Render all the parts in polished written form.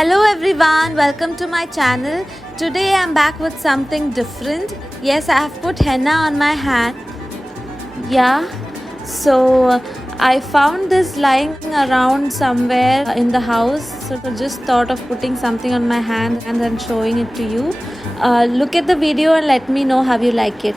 Hello everyone, welcome to my channel. Today I'm back with something different. Yes, I have put henna on my hand. Yeah, so I found this lying around somewhere in the house. So I just thought of putting something on my hand and then showing it to you. Look at the video and let me know how you like it.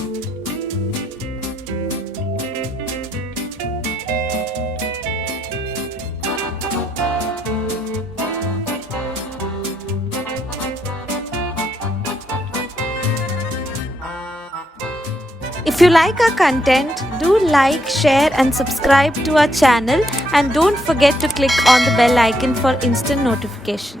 If you like our content, do like, share and subscribe to our channel, and don't forget to click on the bell icon for instant notification.